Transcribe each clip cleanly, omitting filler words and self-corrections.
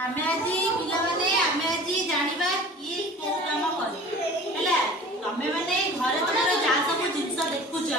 आमे आजी पिला माने आमे आजी जानिबा कि को काम करे हैला तमे माने घरे तमरो जा सब जिंस देखुछ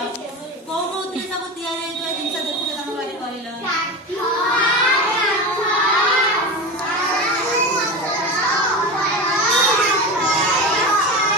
को कोथि सब तयार हे जिंस देखुछ तम बारे करिलो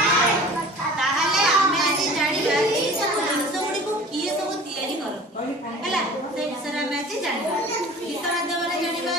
ताहाले आमे आजी जानिबा ए सब जिंस गुडी को किए सब तयारी करो हैला से विषय आमे आजी जानिबा किस माध्यम रे जानिबा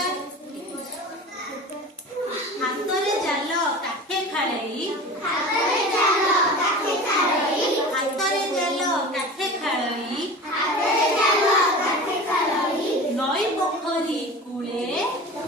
हातरे जाल काठे खाळई हातरे जाल काठे खाळई हातरे जाल काठे खाळई हातरे जाल काठे खाळई नई पोखरी कूळे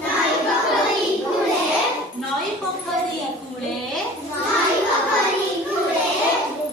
नई पोखरी कूळे नई पोखरी कूळे नई पोखरी कूळे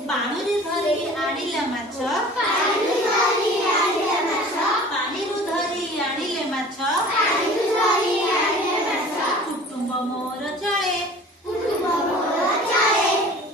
पाणीरे धरी आनिले माछ पाणीरे धरी आनिले माछ पाणीरु धरी आनिले माछ पाणीरु धरी आनिले माछ कुटुंब मोर चळे कुटुंब मोर चळे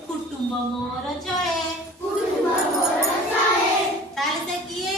कुटुंब मोर चळे कुटुंब मोर चळे ताले से किए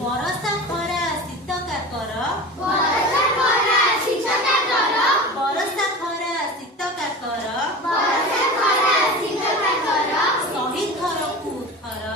बरसा खरा शीत काकर बरसा खरा शीत काकर बरसा खरा शीत काकर बरसा खरा शीत काकर सही थर कुथर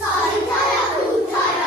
सही थर कुथर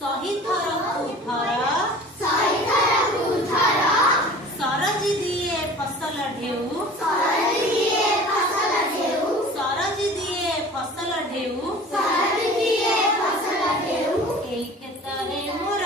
सही थर कुथर सही थर कुथर सरजी दिए फसल ढेउ सरजी दिए फसल ढेउ सरजी दिए फसल ढेउ सरजी दिए फसल ढेउ एई खेतरे मोर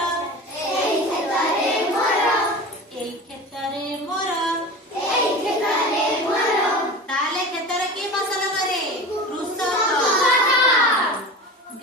एई खेतरे मोर एई खेतरे मोर एई खेतरे मोर ताले खेतरे की फसल करे कृषक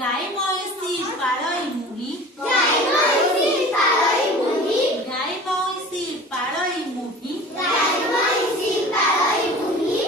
गाय मईसी पाळई मुही गाय मईसी पाळई मुही गाय मईसी पाळई मुही गाय मईसी पाळई मुही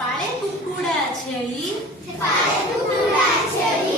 पाळे कुकुडा छेळी पाळे कुकुडा छेळी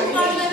ଉତ୍କଳ